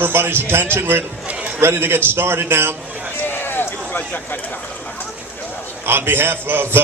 Everybody's attention. We're ready to get started now. On behalf of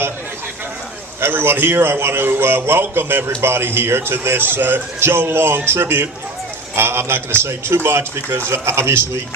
everyone here, I want to welcome everybody here to this Joe Long tribute. I'm not going to say too much because obviously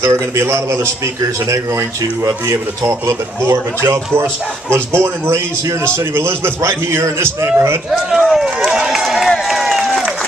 there are going to be a lot of other speakers and they're going to be able to talk a little bit more. But Joe, of course, was born and raised here in the city of Elizabeth, right here in this neighborhood.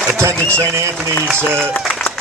Attended St. Anthony's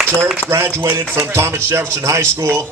Church, graduated from Thomas Jefferson High School,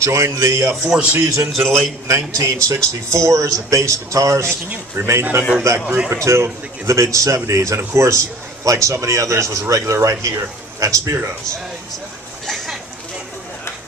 joined the Four Seasons in late 1964 as a bass guitarist, remained a member of that group until the mid-70s, and of course, like so many others, was a regular right here at Spiritos.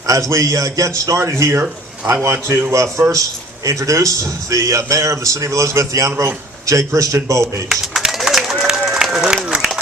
As we get started here, I want to first introduce the Mayor of the City of Elizabeth, the Honorable J. Christian Beaupage.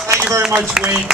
Thank you very much, Wayne.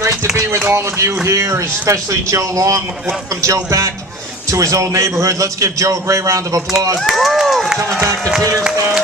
Great to be with all of you here, especially Joe Long. Welcome Joe back to his old neighborhood. Let's give Joe a great round of applause for coming back to Peterstown.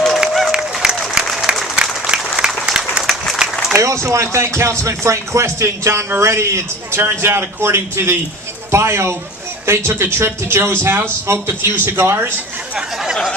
I also want to thank Councilman Frank Cuesta and John Moretti. It turns out, according to the bio, they took a trip to Joe's house, smoked a few cigars,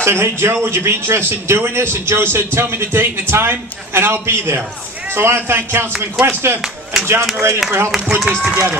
said, "Hey Joe, would you be interested in doing this?" And Joe said, "Tell me the date and the time, and I'll be there." So I want to thank Councilman Cuesta and John Moretti for helping put this together.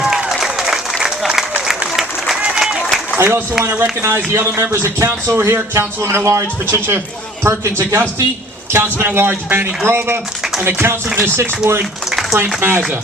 I also want to recognize the other members of council here, Councilwoman-at-Large Patricia Perkins-Augusti, Councilman-at-Large Manny Grova, and the Councilman of the 6th Ward, Frank Mazza.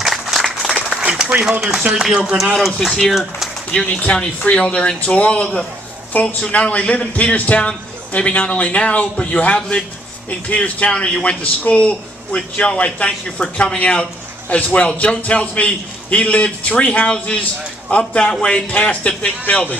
And Freeholder Sergio Granados is here, Union County Freeholder, and to all of the folks who not only live in Peterstown, maybe not only now, but you have lived in Peterstown or you went to school with Joe, I thank you for coming out as well. Joe tells me he lived 3 houses up that way past the big building.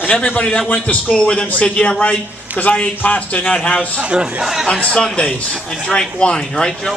And everybody that went to school with him said, "Yeah, right, because I ate pasta in that house on Sundays and drank wine." Right, Joe?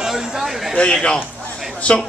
There you go. So,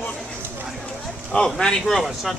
oh, Manny Grova. So,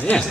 yeah.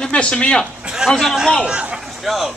You're messing me up. I was on a roll. Joe.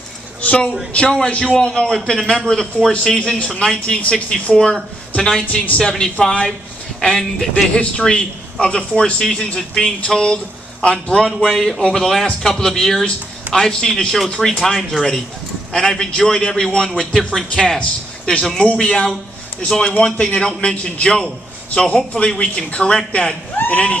So, Joe, as you all know, has been a member of the Four Seasons from 1964 to 1975. And the history of the Four Seasons is being told on Broadway over the last couple of years. I've seen the show 3 times already, and I've enjoyed every one with different casts. There's a movie out. There's only one thing they don't mention, Joe. So hopefully we can correct that in any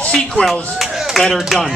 sequels that are done.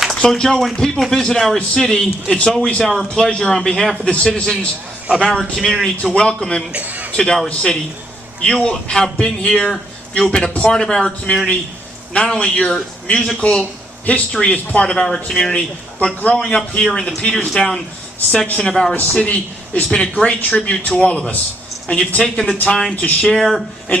So Joe, when people visit our city, it's always our pleasure on behalf of the citizens of our community to welcome them to our city. You have been here, you've been a part of our community. Not only your musical history is part of our community, but growing up here in the Peterstown section of our city has been a great tribute to all of us. And you've taken the time to share in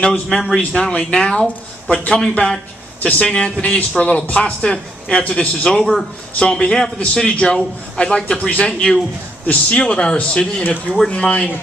those memories not only now, but coming back to St. Anthony's for a little pasta after this is over. So on behalf of the city, Joe, I'd like to present you the seal of our city, and if you wouldn't mind,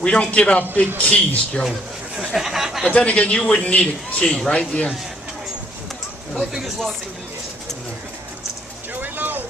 we don't give out big keys, Joe. But then again, you wouldn't need a key, right? Yeah. Nothing is locked for me. Joey Lowe.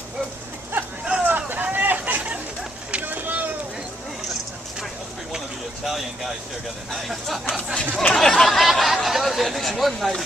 One of the Italian guys there got a knife. Gotta be at least one night.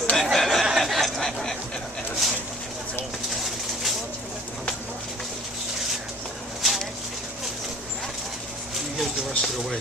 You give the rest of the way.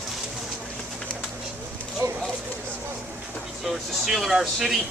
Oh, wow. So it's the seal of our city.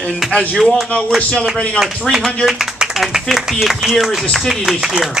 And as you all know, we're celebrating our 350th year as a city this year.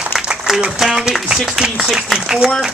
We were founded in 1664,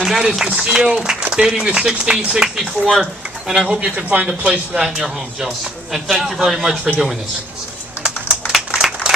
and that is the seal dating to 1664. And I hope you can find a place for that in your home, Joe. And thank you very much for doing this.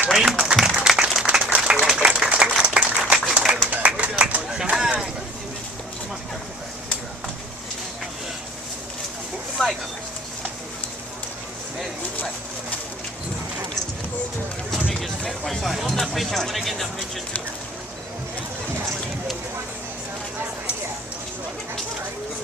Wayne?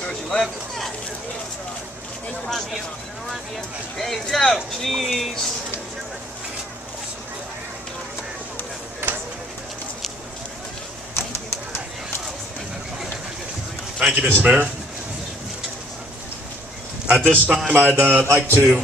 Towards your left. Hey, Joe, cheese. Thank you, Mr. Mayor. At this time, I'd like to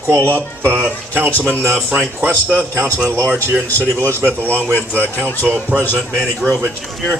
call up Councilman Frank Cuesta, Councilman at Large here in the City of Elizabeth, along with Council President Manny Grover Jr.,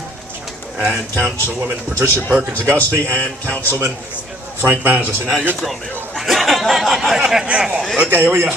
and Councilwoman Patricia Perkins Auguste, and Councilman Frank Mazza. So now you're throwing me over. Okay, here we go.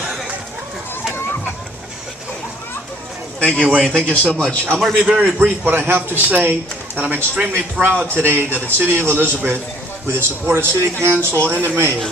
Thank you, Wayne. Thank you so much. I'm going to be very brief, but I have to say that I'm extremely proud today that the City of Elizabeth, with the support of City Council and the Mayor,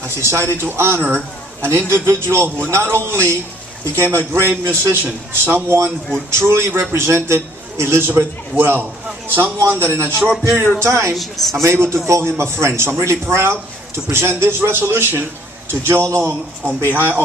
has decided to honor an individual who not only became a great musician, someone who truly represented Elizabeth well, someone that in a short period of time, I'm able to call him a friend. So I'm really proud to present this resolution to Joe Long on behalf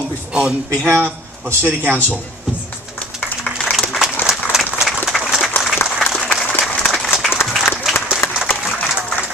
of City Council.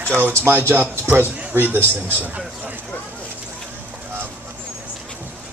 Joe, it's my job as president to read this thing, sir.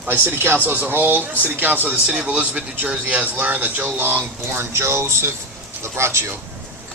By City Council as a whole, City Council of the City of Elizabeth, New Jersey has learned that Joe Long, born Joseph Labraccio,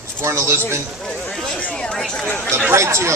was born in Elizabeth. Labraccio.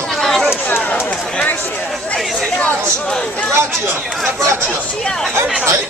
Right?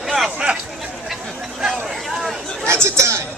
That's Italian.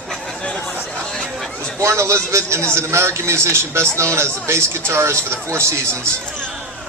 Was born in Elizabeth and is an American musician best known as the bass guitarist for the Four Seasons.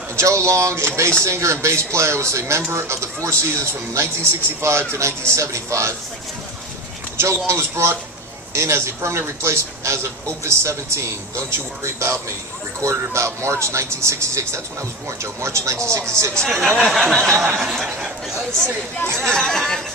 And Joe Long, a bass singer and bass player, was a member of the Four Seasons from 1965 to 1975. And Joe Long was brought in as a permanent replacement as of Opus 17, Don't You Worry About Me, recorded about March 1966. That's when I was born, Joe, March 1966.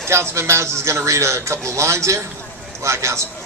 Councilman Mazza is going to read a couple of lines here. Come on, Councilman.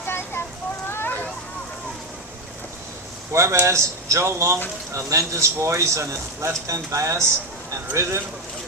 Whereas Joe Long lent his voice and his left-hand bass and rhythm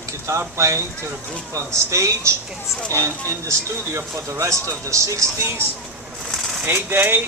guitar playing to the group on stage and in the studio for the rest of the 60s, heyday,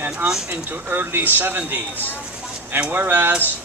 and on into early 70s. And whereas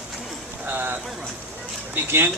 Megan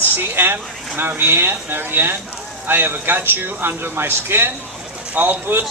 C.M. Marianne, I have got you under my skin, all put,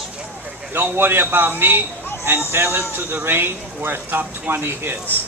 don't worry about me, and Tell It to the Rain were top 20 hits.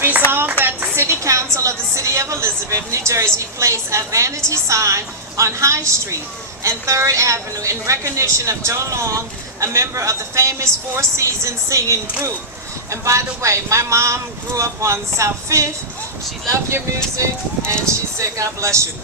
Resolved that the City Council of the City of Elizabeth, New Jersey, place a vanity sign on High Street and 3rd Avenue in recognition of Joe Long, a member of the famous Four Seasons singing group. And by the way, my mom grew up on South 5th. She loved your music, and she said, God bless you.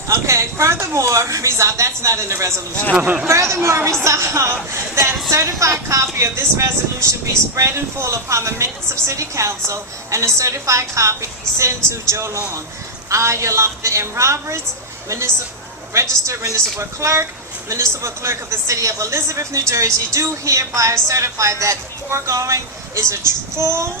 Okay, furthermore, resolved, that's not in the resolution. Furthermore, resolved that a certified copy of this resolution be spread in full upon the minutes of City Council, and a certified copy be sent to Joe Long. I, Yolanda M. Roberts, Registered Municipal Clerk, Municipal Clerk of the City of Elizabeth, New Jersey, do hereby certify that the foregoing is a full,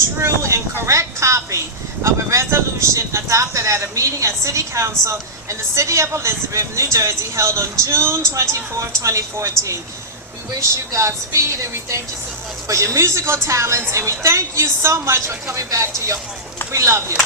true, and correct copy of a resolution adopted at a meeting at City Council in the City of Elizabeth, New Jersey, held on June 24, 2014. We wish you Godspeed, and we thank you so much for your musical talents, and we thank you so much for coming back to your home. We love you.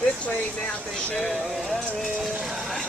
This way now, thank you.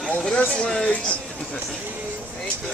Over this way. Thank you.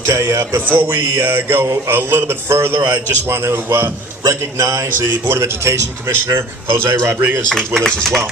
Okay, before we go a little bit further, I just want to recognize the Board of Education Commissioner, Jose Rodriguez, who's with us as well.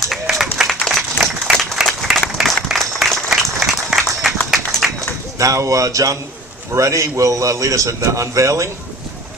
Now, John Moretti will lead us in unveiling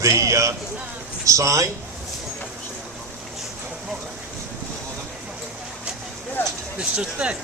the sign. Mr. Thick.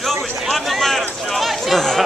Joey, climb the ladder,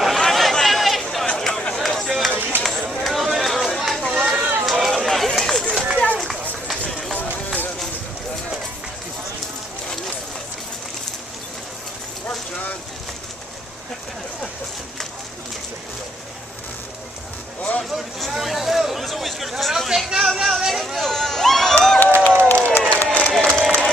Work, John. Oh,